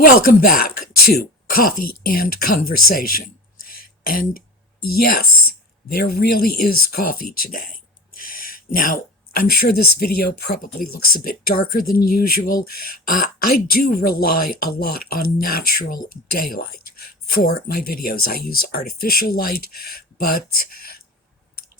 Welcome back to Coffee and Conversation. And yes, there really is coffee today. Now, I'm sure this video probably looks a bit darker than usual. I do rely a lot on natural daylight for my videos. I use artificial light, but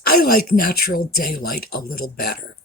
I like natural daylight a little better.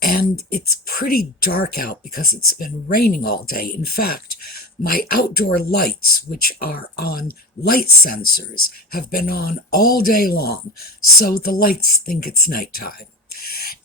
And it's pretty dark out because it's been raining all day. In fact, my outdoor lights, which are on light sensors, have been on all day long, so the lights think it's nighttime.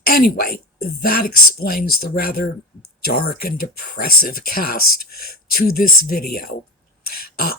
Anyway, that explains the rather dark and depressive cast to this video.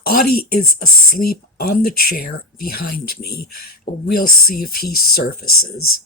Audie is asleep on the chair behind me. We'll see if he surfaces.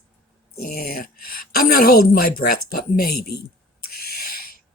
Yeah, I'm not holding my breath, but maybe.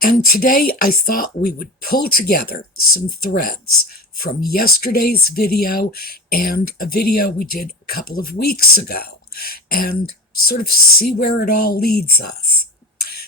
And today I thought we would pull together some threads from yesterday's video and a video we did a couple of weeks ago and sort of see where it all leads us.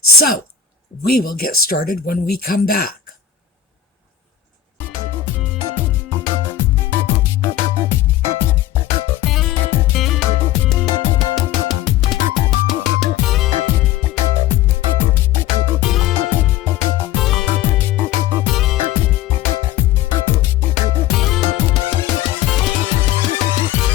So we will get started when we come back.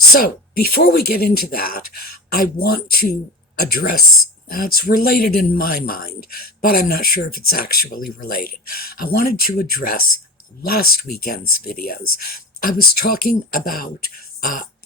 So, before we get into that, I want to address, it's related in my mind, but I'm not sure if it's actually related. I wanted to address last weekend's videos. I was talking about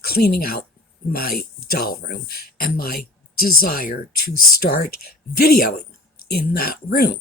cleaning out my doll room and my desire to start videoing in that room.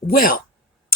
Well,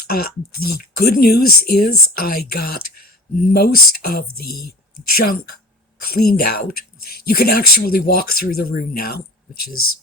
the good news is I got most of the junk cleaned out. You can actually walk through the room now, which is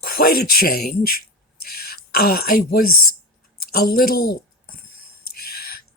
quite a change. I was a little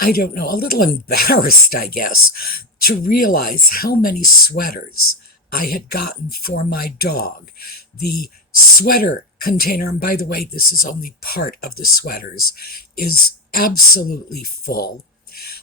embarrassed, I guess, to realize how many sweaters I had gotten for my dog. The sweater container, and by the way, this is only part of the sweaters, is absolutely full.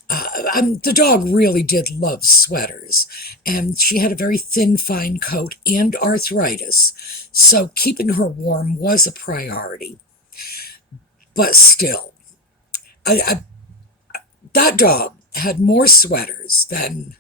The dog really did love sweaters, and she had a very thin, fine coat and arthritis, so keeping her warm was a priority. But still, that dog had more sweaters than,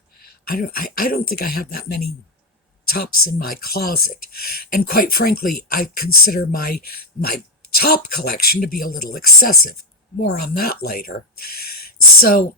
I don't think I have that many tops in my closet. And quite frankly, I consider my top collection to be a little excessive. More on that later. So,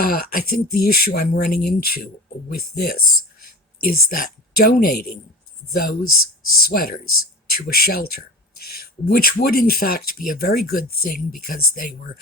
I think the issue I'm running into with this is that donating those sweaters to a shelter, which would in fact be a very good thing because they were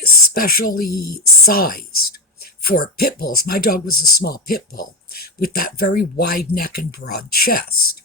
specially sized for pit bulls. My dog was a small pit bull with that very wide neck and broad chest.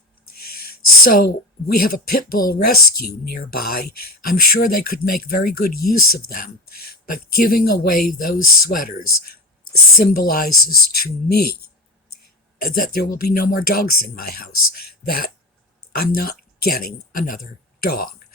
So we have a pit bull rescue nearby. I'm sure they could make very good use of them. But giving away those sweaters symbolizes to me that there will be no more dogs in my house, that I'm not getting another dog.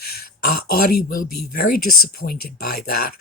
Audie will be very disappointed by that.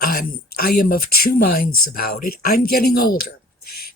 I am of two minds about it. I'm getting older,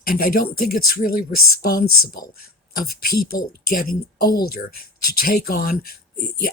and I don't think it's really responsible of people getting older to take on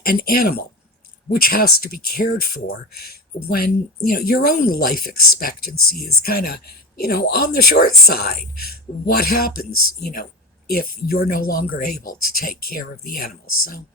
an animal which has to be cared for when, your own life expectancy is kind of, on the short side. What happens, if you're no longer able to take care of the animals? So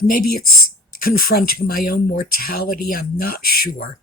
maybe it's confronting my own mortality. I'm not sure.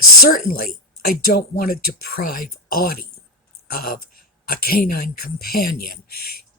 Certainly, I don't want to deprive Audie of a canine companion,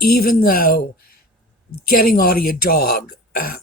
even though getting Audie a dog, how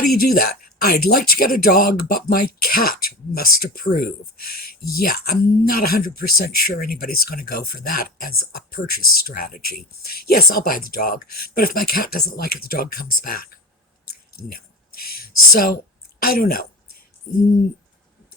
do you do that? I'd like to get a dog, but my cat must approve. Yeah, I'm not 100% sure anybody's going to go for that as a purchase strategy. Yes, I'll buy the dog, but if my cat doesn't like it, the dog comes back. No. So, I don't know.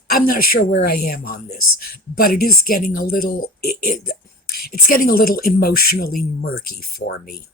I'm not sure where I am on this, but it is getting a little, it's getting a little emotionally murky for me.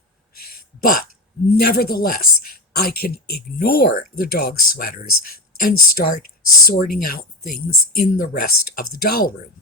But nevertheless, I can ignore the dog sweaters and start sorting out things in the rest of the doll room.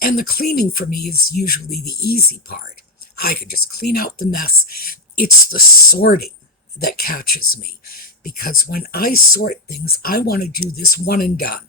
And the cleaning for me is usually the easy part. I can just clean out the mess. It's the sorting that catches me, because when I sort things, I want to do this one and done.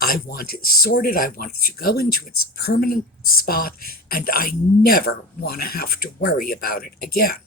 I want it sorted, I want it to go into its permanent spot, and I never want to have to worry about it again.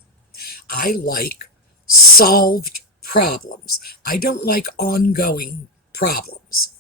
I like solved problems. I don't like ongoing problems.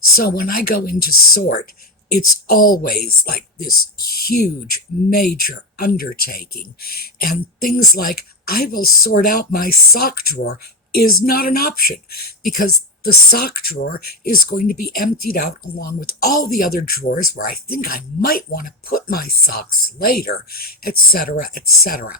So when I go in to sort, it's always like this huge, major undertaking. And things like, I will sort out my sock drawer is not an option, because the sock drawer is going to be emptied out along with all the other drawers where I think I might want to put my socks later, etc., etc.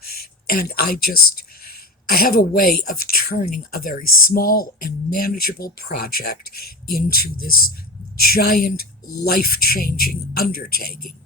And I have a way of turning a very small and manageable project into this giant, life-changing undertaking.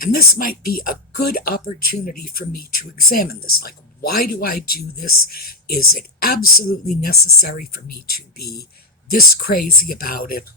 And this might be a good opportunity for me to examine this. Like, why do I do this? Is it absolutely necessary for me to be this crazy about it?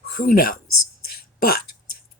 Who knows? But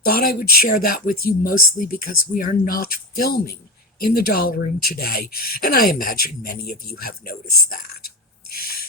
thought I would share that with you, mostly because we are not filming in the doll room today, and I imagine many of you have noticed that.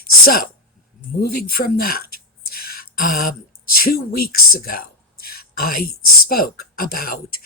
So, moving from that, 2 weeks ago, I spoke about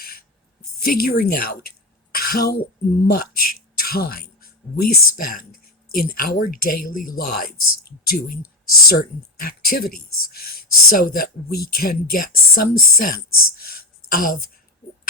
figuring out how much time we spend in our daily lives doing certain activities, so that we can get some sense of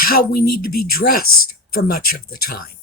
how we need to be dressed for much of the time.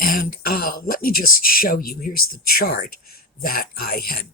And let me just show you. Here's the chart that I had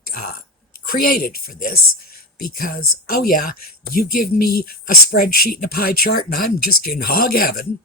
created for this, because, oh yeah, you give me a spreadsheet and a pie chart and I'm just in hog heaven.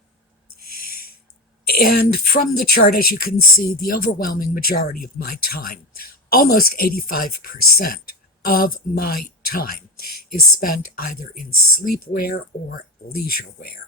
And from the chart, as you can see, the overwhelming majority of my time, almost 85% of my time, is spent either in sleepwear or leisure wear.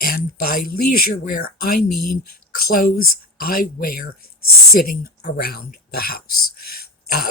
And by leisure wear, I mean clothes I wear sitting around the house.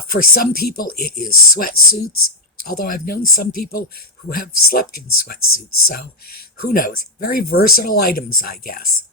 For some people, it is sweatsuits, although I've known some people who have slept in sweatsuits, so who knows? Very versatile items, I guess.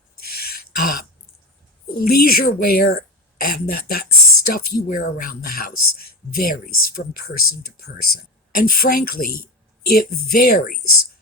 Leisure wear and that stuff you wear around the house varies from person to person. And frankly, it varies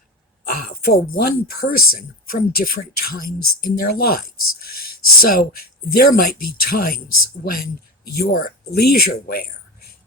for one person from different times in their lives. So there might be times when your leisure wear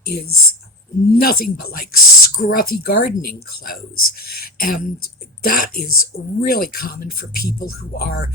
is nothing but like scruffy gardening clothes. And that is really common for people who are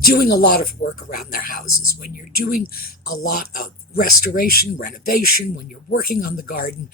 doing a lot of work around their houses. When you're doing a lot of restoration, renovation, when you're working on the garden,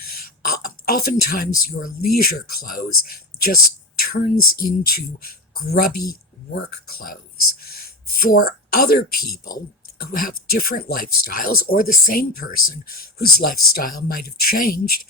oftentimes your leisure clothes just turns into grubby work clothes. For other people who have different lifestyles, or the same person whose lifestyle might have changed,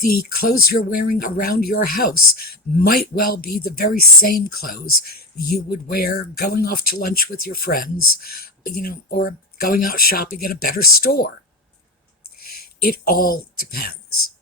the clothes you're wearing around your house might well be the very same clothes you would wear going off to lunch with your friends, or going out shopping at a better store. It all depends.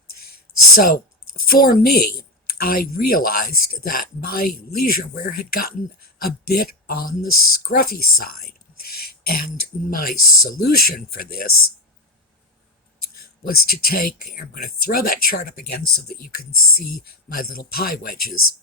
So for me, I realized that my leisure wear had gotten a bit on the scruffy side. And my solution for this was to take, I'm going to throw that chart up again so that you can see my little pie wedges,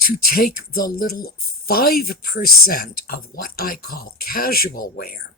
to take the little 5% of what I call casual wear.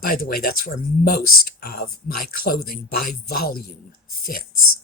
By the way, that's where most of my clothing by volume fits.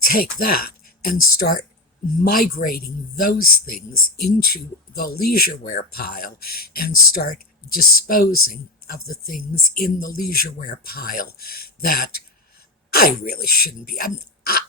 Take that and start migrating those things into the leisure wear pile, and start disposing of the things in the leisure wear pile that I really shouldn't be.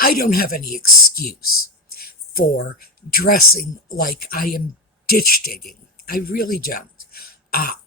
I don't have any excuse for dressing like I am ditch digging. I really don't.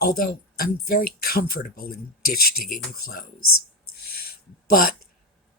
Although I'm very comfortable in ditch digging clothes. But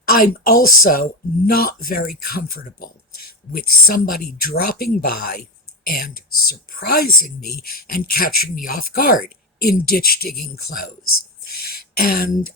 I'm also not very comfortable with somebody dropping by and surprising me and catching me off guard in ditch digging clothes. And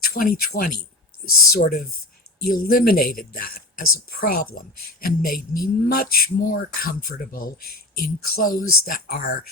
2020 sort of eliminated that as a problem and made me much more comfortable in clothes that are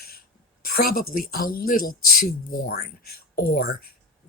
probably a little too worn or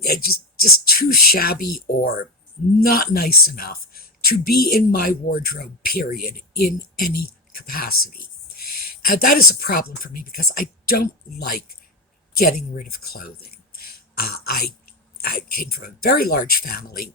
just too shabby or not nice enough to be in my wardrobe, period, in any capacity. And that is a problem for me because I don't like getting rid of clothing. I came from a very large family,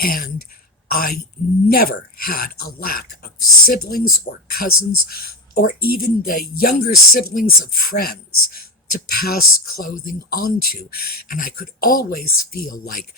and I never had a lack of siblings or cousins or even the younger siblings of friends to pass clothing on to. And I could always feel like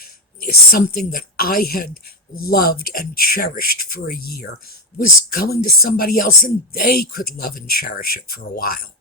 something that I had loved and cherished for a year was going to somebody else and they could love and cherish it for a while.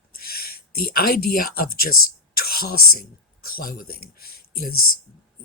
The idea of just tossing clothing is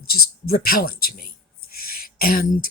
just repellent to me. And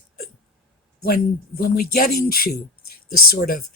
when we get into the sort of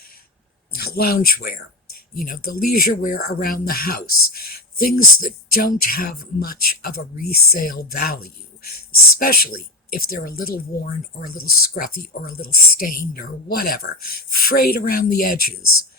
loungewear, the leisure wear around the house, things that don't have much of a resale value, especially if they're a little worn or a little scruffy or a little stained or whatever, frayed around the edges,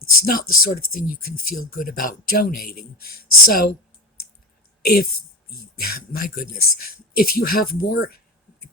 it's not the sort of thing you can feel good about donating. So my goodness, if you have more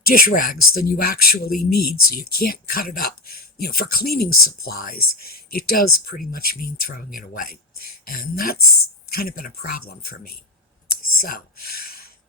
dish rags than you actually need, so you can't cut it up, for cleaning supplies, it does pretty much mean throwing it away. And that's kind of been a problem for me. So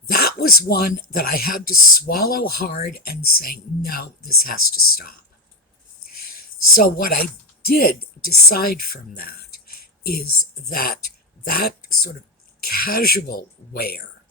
that was one that I had to swallow hard and say, no, this has to stop. So what I did decide from that is that sort of casual wear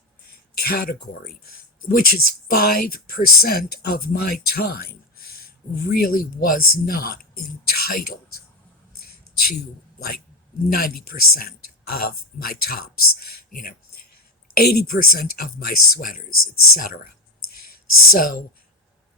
category, which is 5% of my time, really was not entitled to like 90% of my tops, 80% of my sweaters, etc. So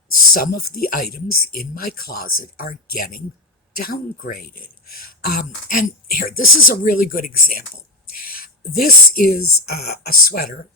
some of the items in my closet are getting downgraded. And here, this is a really good example. This is a sweater.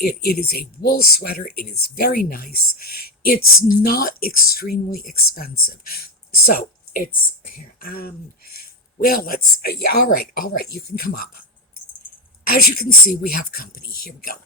It is a wool sweater. It is very nice. It's not extremely expensive. So it's here. Well, let's. All right. You can come up. As you can see, we have company. Here we go.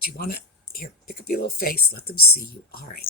Do you want to? Here, pick up your little face. Let them see you. All right.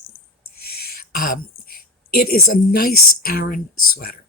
It is a nice Aran sweater.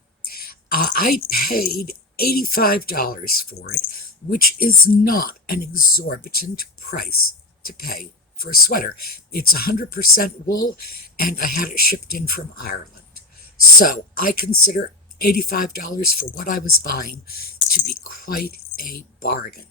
I paid $85 for it, which is not an exorbitant price to pay for a sweater. It's 100% wool, and I had it shipped in from Ireland. So I consider $85 for what I was buying to be quite a bargain.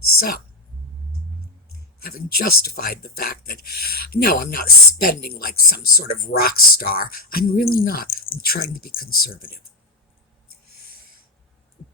So, having justified the fact that, no, I'm not spending like some sort of rock star, I'm really not. I'm trying to be conservative.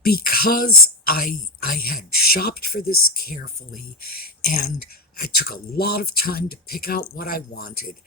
Because I had shopped for this carefully and I took a lot of time to pick out what I wanted,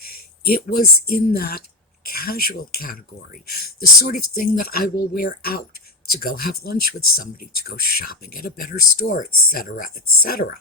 it was in that casual category, the sort of thing that I will wear out to go have lunch with somebody, to go shopping at a better store, etc., etc.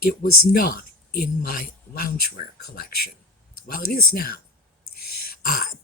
It was not in my loungewear collection. Well, it is now.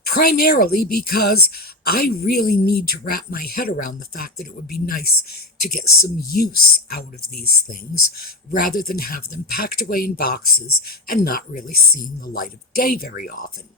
Primarily because I really need to wrap my head around the fact that it would be nice to get some use out of these things rather than have them packed away in boxes and not really seeing the light of day very often.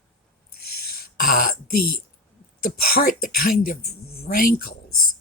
The part that kind of rankles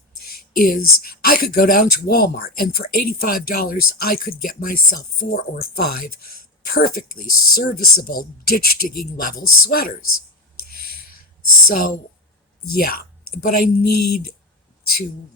is I could go down to Walmart and for $85 I could get myself 4 or 5 perfectly serviceable ditch digging level sweaters. So yeah, but I need to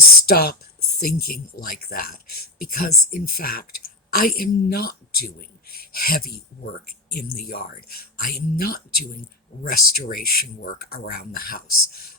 stop thinking like that because in fact I am not doing heavy work in the yard. I am not doing restoration work around the house.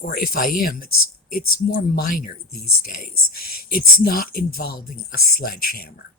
Or if I am, it's more minor these days. It's not involving a sledgehammer.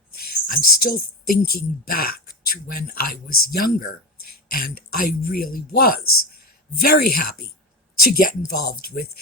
I'm still thinking back to when I was younger, and I really was very happy to get involved with,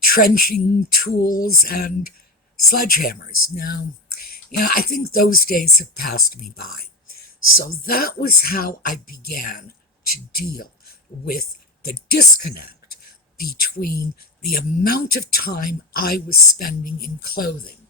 trenching tools and sledgehammers. Now, Yeah, I think those days have passed me by. So that was how I began to deal with the disconnect between the amount of time I was spending in clothing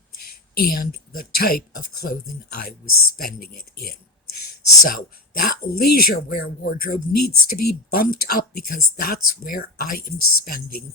and the type of clothing I was spending it in. So that leisure wear wardrobe needs to be bumped up because that's where I am spending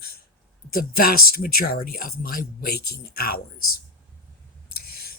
the vast majority of my waking hours.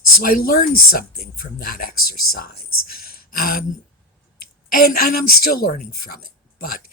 So I learned something from that exercise. And I'm still learning from it. But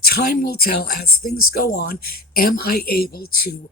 time will tell as things go on, am I able to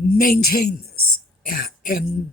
maintain this? And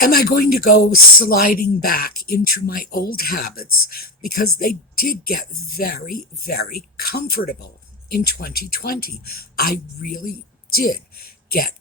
am I going to go sliding back into my old habits? Because they did get very, very comfortable in 2020. I really did get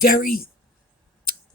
very,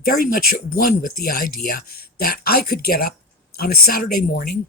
very much at one with the idea that I could get up on a Saturday morning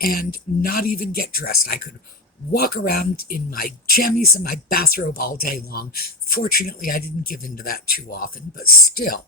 and not even get dressed. I could walk around in my jammies and my bathrobe all day long. Fortunately, I didn't give in to that too often, but still,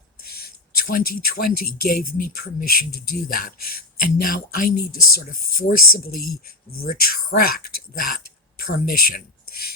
2020 gave me permission to do that. And now I need to sort of forcibly retract that permission.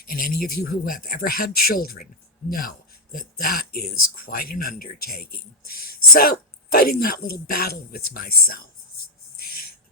And any of you who have ever had children know that that is quite an undertaking. So, fighting that little battle with myself.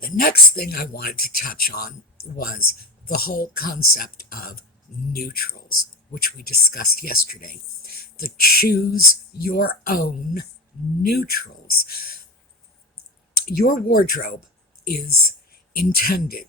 The next thing I wanted to touch on was the whole concept of neutrals, which we discussed yesterday. The choose your own neutrals. Your wardrobe is intended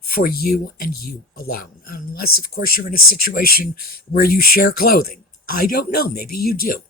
for you and you alone, unless, of course, you're in a situation where you share clothing. I don't know, maybe you do.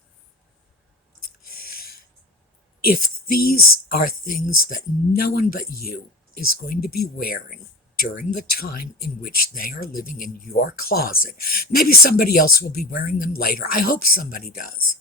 If these are things that no one but you is going to be wearing during the time in which they are living in your closet, maybe somebody else will be wearing them later, I hope somebody does,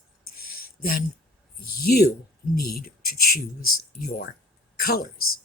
then you need to choose your colors.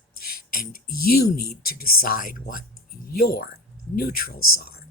And you need to decide what your neutrals are.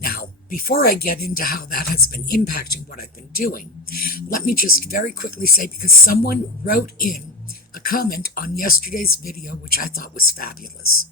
Now, before I get into how that has been impacting what I've been doing, let me just very quickly say, because someone wrote in a comment on yesterday's video, which I thought was fabulous.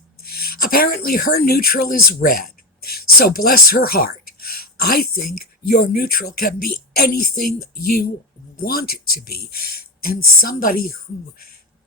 Apparently, her neutral is red. So bless her heart. I think your neutral can be anything you want it to be. And somebody who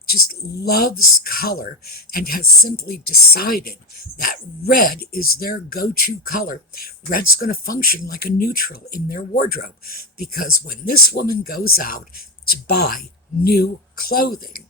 just loves color and has simply decided that red is their go-to color. Red's going to function like a neutral in their wardrobe, because when this woman goes out to buy new clothing,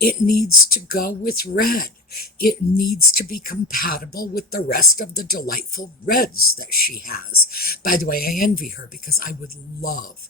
it needs to go with red. It needs to be compatible with the rest of the delightful reds that she has. By the way, I envy her, because I would love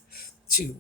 to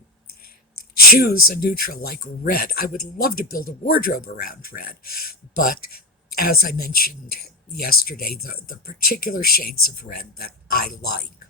choose a neutral like red. I would love to build a wardrobe around red. But as I mentioned yesterday, the particular shades of red that I like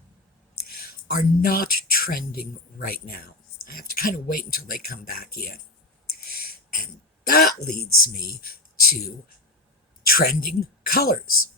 are not trending right now. I have to kind of wait until they come back in. And that leads me to trending colors.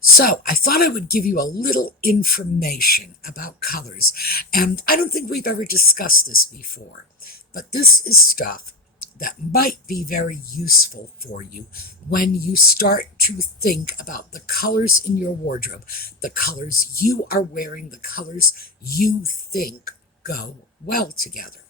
So I thought I would give you a little information about colors. And I don't think we've ever discussed this before, but this is stuff that might be very useful for you when you start to think about the colors in your wardrobe, the colors you are wearing, the colors you think go well together.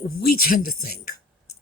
We tend to think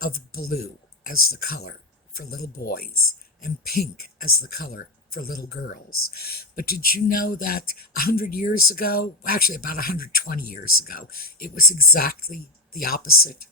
of blue as the color for little boys and pink as the color for little girls. But did you know that 100 years ago, actually about 120 years ago, it was exactly the opposite?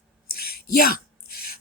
Yeah,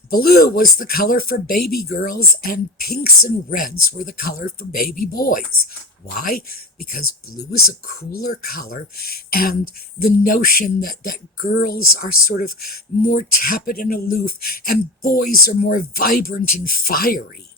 blue was the color for baby girls and pinks and reds were the color for baby boys. Why? Because blue is a cooler color, and the notion that girls are sort of more tepid and aloof and boys are more vibrant and fiery.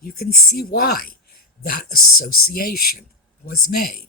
You can see why that association was made.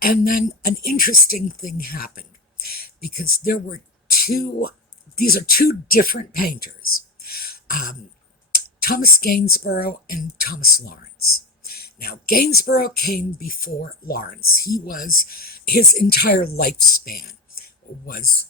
And then an interesting thing happened, because there were these are two different painters, Thomas Gainsborough and Thomas Lawrence. Now, Gainsborough came before Lawrence. His entire lifespan was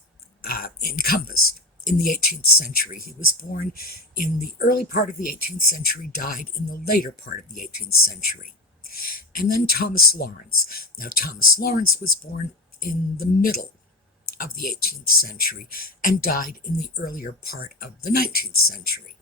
encompassed in the 18th century. He was born in the early part of the 18th century, died in the later part of the 18th century. And then Thomas Lawrence. Now, Thomas Lawrence was born in the middle of the 18th century and died in the earlier part of the 19th century.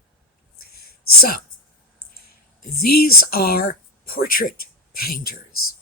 So, these are portrait painters,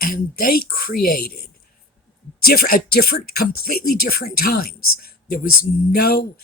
and they created at completely different times. There was no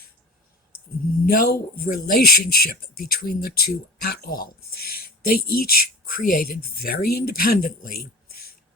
relationship between the two at all. They each created very independently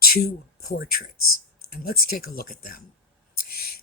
2 portraits, and let's take a look at them.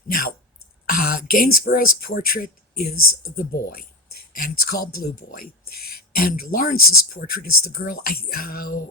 Now, Gainsborough's portrait is the boy, and it's called Blue Boy. And Lawrence's portrait is the girl.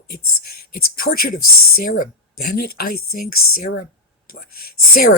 It's portrait of Sarah Bennett, I think. Sarah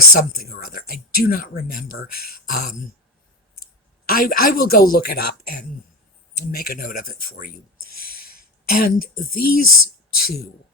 something or other. I do not remember. I will go look it up and make a note of it for you. And these 2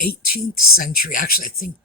18th century, actually I think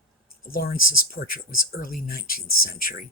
Lawrence's portrait was early 19th century.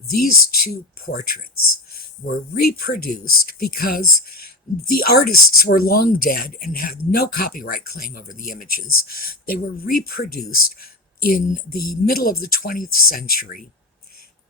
These 2 portraits were reproduced because the artists were long dead and had no copyright claim over the images. They were reproduced in the middle of the 20th century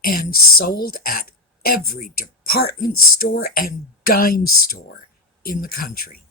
and sold at every department store and dime store in the country.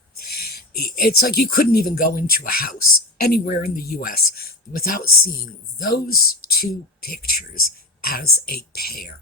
It's like you couldn't even go into a house anywhere in the U.S. without seeing those 2 pictures as a pair.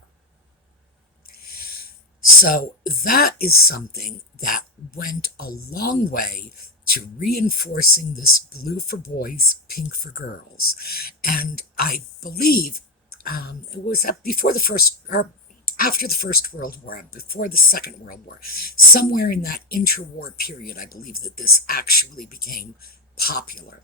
So that is something that went a long way to reinforcing this blue for boys, pink for girls. And I believe it was before the first, or after the First World War, before the Second World War, somewhere in that interwar period, I believe that this actually became popular.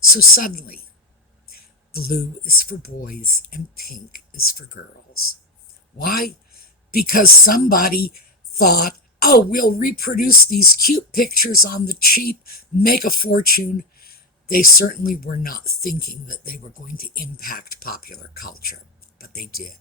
So suddenly, blue is for boys and pink is for girls. Why? Because somebody thought, oh, we'll reproduce these cute pictures on the cheap, make a fortune. They certainly were not thinking that they were going to impact popular culture, but they did.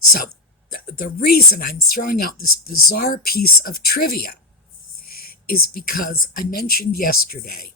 So the reason I'm throwing out this bizarre piece of trivia is because I mentioned yesterday,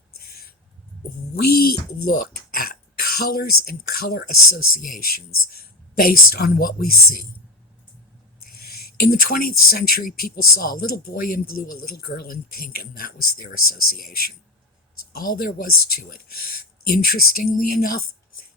we look at colors and color associations based on what we see. In the 20th century, people saw a little boy in blue, a little girl in pink, and that was their association. That's all there was to it. Interestingly enough,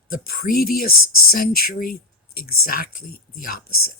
the previous century, exactly the opposite.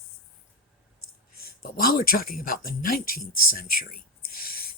But while we're talking about the 19th century,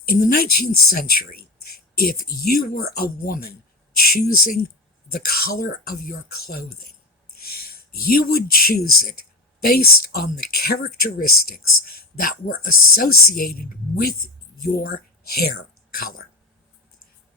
in the 19th century, if you were a woman choosing the color of your clothing, you would choose it based on the characteristics that were associated with your hair color.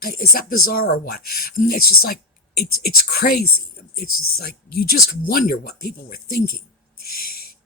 Is that bizarre or what? I mean, it's just like, it's crazy. It's just like, you just wonder what people were thinking.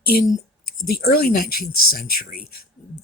In the early 19th century,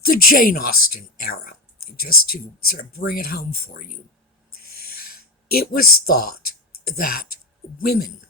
the Jane Austen era, just to sort of bring it home for you, it was thought that women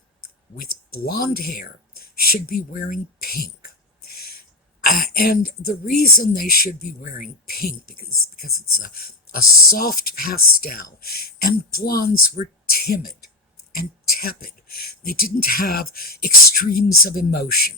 with blonde hair should be wearing pink. And the reason they should be wearing pink because it's a soft pastel, and blondes were timid and tepid. They didn't have extremes of emotion.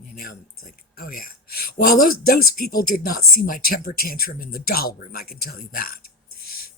You know, it's like, oh yeah. Well, those people did not see my temper tantrum in the doll room, I can tell you that.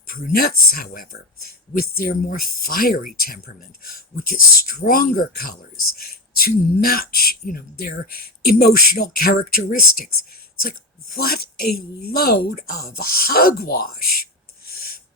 Brunettes, however, with their more fiery temperament, would get stronger colors to match, their emotional characteristics. It's like, what a load of hogwash.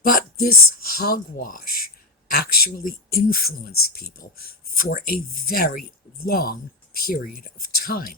But this hogwash actually influenced people for a very long period of time.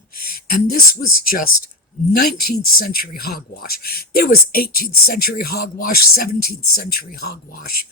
And this was just 19th century hogwash. There was 18th century hogwash, 17th century hogwash.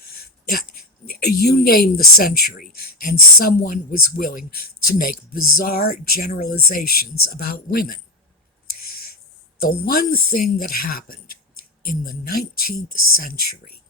You name the century, and someone was willing to make bizarre generalizations about women. The one thing that happened in the 19th century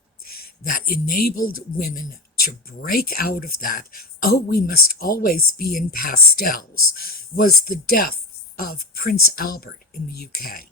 that enabled women to break out of that, oh, we must always be in pastels, was the death of Prince Albert in the UK.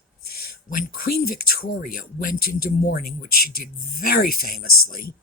When Queen Victoria went into mourning, which she did very famously,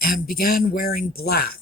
and began wearing black,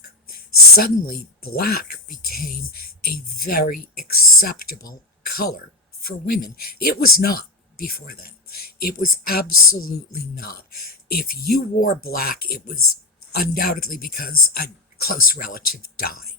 suddenly black became a very acceptable color for women. It was not before then. It was absolutely not. If you wore black, it was undoubtedly because a close relative died.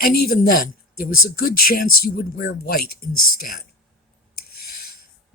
And even then, there was a good chance you would wear white instead.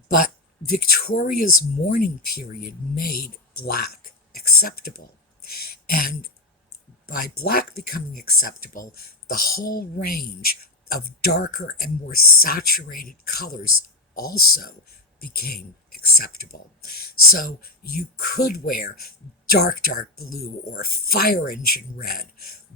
But Victoria's mourning period made black acceptable. And by black becoming acceptable, the whole range of darker and more saturated colors also became acceptable. So you could wear dark blue or fire engine red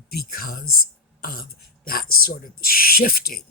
because of that sort of shifting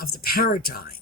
of the paradigm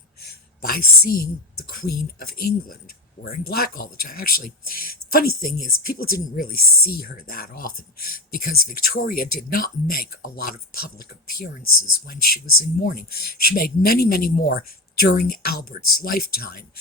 by seeing the Queen of England wearing black all the time. Actually, the funny thing is, people didn't really see her that often because Victoria did not make a lot of public appearances when she was in mourning. She made many, many more during Albert's lifetime,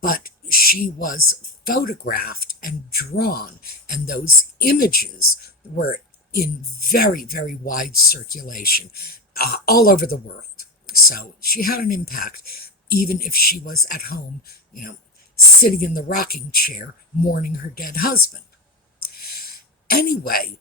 but she was photographed and drawn, and those images were in very, very wide circulation all over the world. So she had an impact, even if she was at home, sitting in the rocking chair mourning her dead husband. Anyway,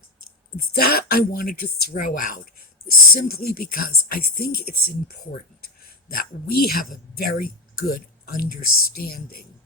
that I wanted to throw out simply because I think it's important that we have a very good understanding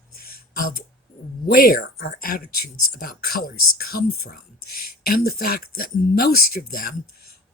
of where our attitudes about colors come from, and the fact that most of them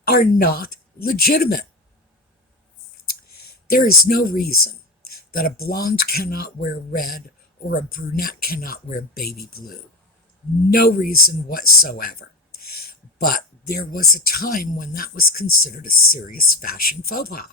are not legitimate. There is no reason that a blonde cannot wear red or a brunette cannot wear baby blue. No reason whatsoever. But there was a time when that was considered a serious fashion faux pas.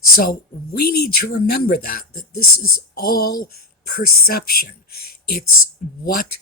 So we need to remember that this is all perception. It's what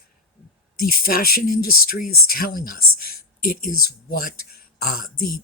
the fashion industry is telling us. It is what the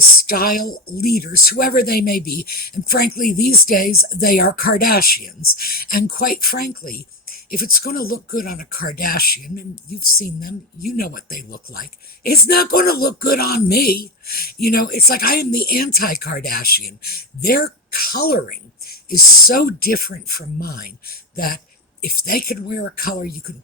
style leaders, whoever they may be, and frankly, these days, they are Kardashians. And quite frankly, if it's going to look good on a Kardashian, and you've seen them, you know what they look like, it's not going to look good on me. It's like I am the anti-Kardashian. Their coloring is so different from mine that if they could wear a color, you can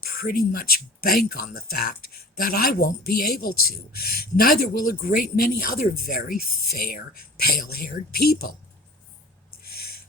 pretty much bank on the fact that I won't be able to. Neither will a great many other very fair, pale-haired people.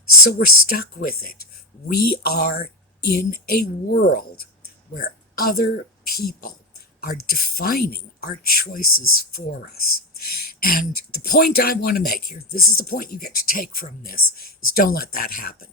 So we're stuck with it. We are in a world where other people are defining our choices for us. And the point I want to make here, this is the point you get to take from this, is don't let that happen.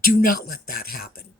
Do not let that happen.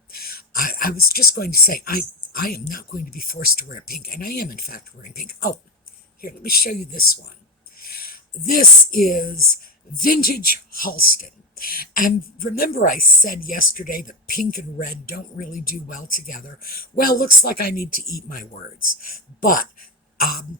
I was just going to say, I am not going to be forced to wear pink, and I am, in fact, wearing pink. Oh, here, let me show you this one. This is vintage Halston. And remember I said yesterday that pink and red don't really do well together? Well, looks like I need to eat my words. But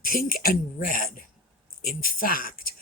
pink and red, in fact,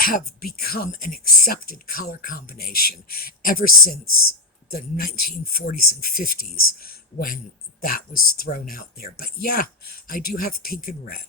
have become an accepted color combination ever since the 1940s and 50s when that was thrown out there. But yeah, I do have pink and red.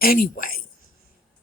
Anyway,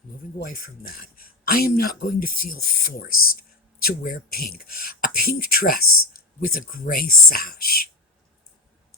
moving away from that, I am not going to feel forced to wear pink. A pink dress with a gray sash.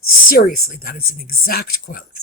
Seriously, that is an exact quote.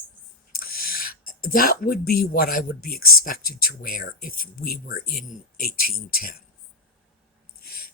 That would be what I would be expected to wear if we were in 1810.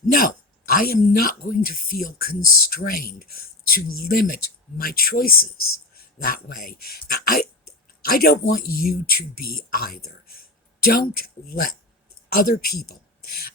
No, I am not going to feel constrained to limit my choices that way. I don't want you to be either. Don't let other people,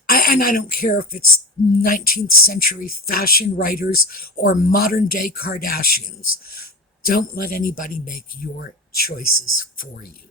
and I don't care if it's 19th century fashion writers or modern day Kardashians, don't let anybody make your choices for you.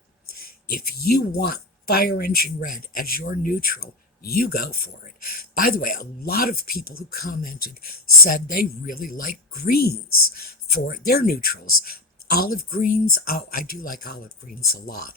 If you want fire engine red as your neutral, you go for it. By the way, a lot of people who commented said they really like greens for their neutrals. Olive greens, oh, I do like olive greens a lot.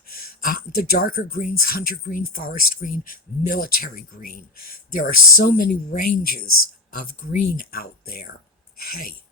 The darker greens, hunter green, forest green, military green. There are so many ranges of green out there. Hey,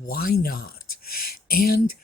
why not? And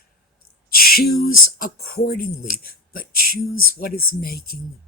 choose accordingly, but choose what is making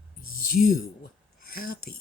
you happy.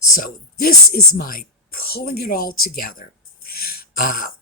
So this is my pulling it all together.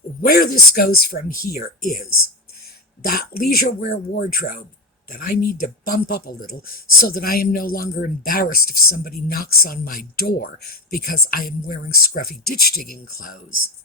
Where this goes from here is that leisure wear wardrobe that I need to bump up a little so that I am no longer embarrassed if somebody knocks on my door because I am wearing scruffy ditch digging clothes,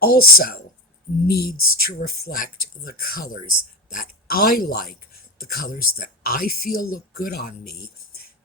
also needs to reflect the colors that I like, the colors that I feel look good on me,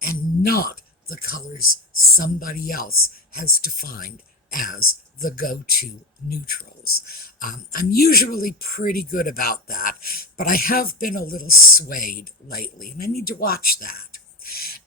and not the colors somebody else has defined as the go-to neutrals. I'm usually pretty good about that, but I have been a little swayed lately, and I need to watch that.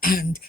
And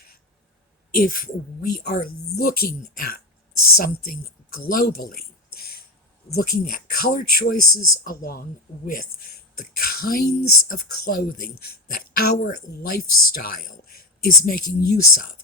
if we are looking at something globally, looking at color choices along with the kinds of clothing that our lifestyle is making use of.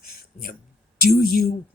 Do you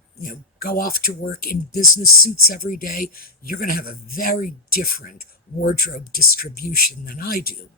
go off to work in business suits every day? You're going to have a very different wardrobe distribution than I do.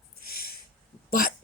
But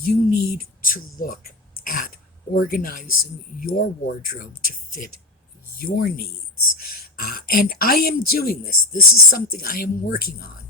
you need to look at organizing your wardrobe to fit your needs. And I am doing this. This is something I am working on.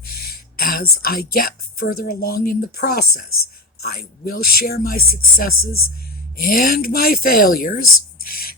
As I get further along in the process, I will share my successes and my failures,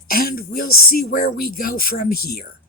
and we'll see where we go from here.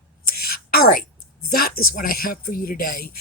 All right, that is what I have for you today.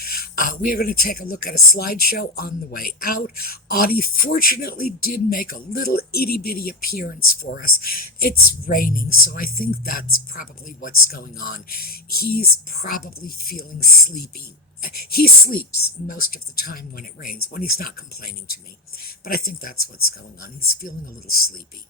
We are going to take a look at a slideshow on the way out. Audie fortunately did make a little itty-bitty appearance for us. It's raining, so I think that's probably what's going on. He's probably feeling sleepy. He sleeps most of the time when it rains, when he's not complaining to me. But I think that's what's going on. He's feeling a little sleepy.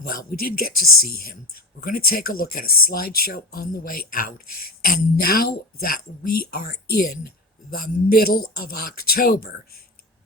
Well, we did get to see him. We're going to take a look at a slideshow on the way out. And now that we are in the middle of October,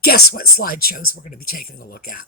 guess what slideshows we're going to be taking a look at?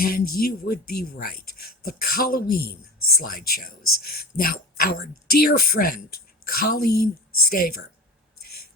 And you would be right, the Halloween slideshows. Now, our dear friend, Colleen Staver,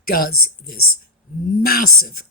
does this massive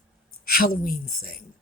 Halloween thing.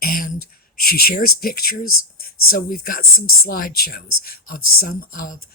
And she shares pictures. So we've got some slideshows of some of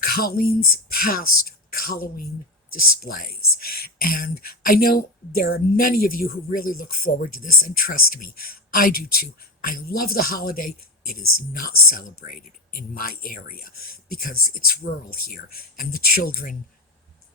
Colleen's past Halloween displays. And I know there are many of you who really look forward to this, and trust me, I do too. I love the holiday. It is not celebrated in my area because it's rural here, and the children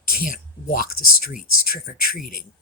can't walk the streets trick-or-treating.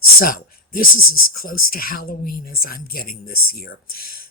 So this is as close to Halloween as I'm getting this year.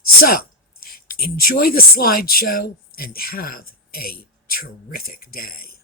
So enjoy the slideshow and have a terrific day.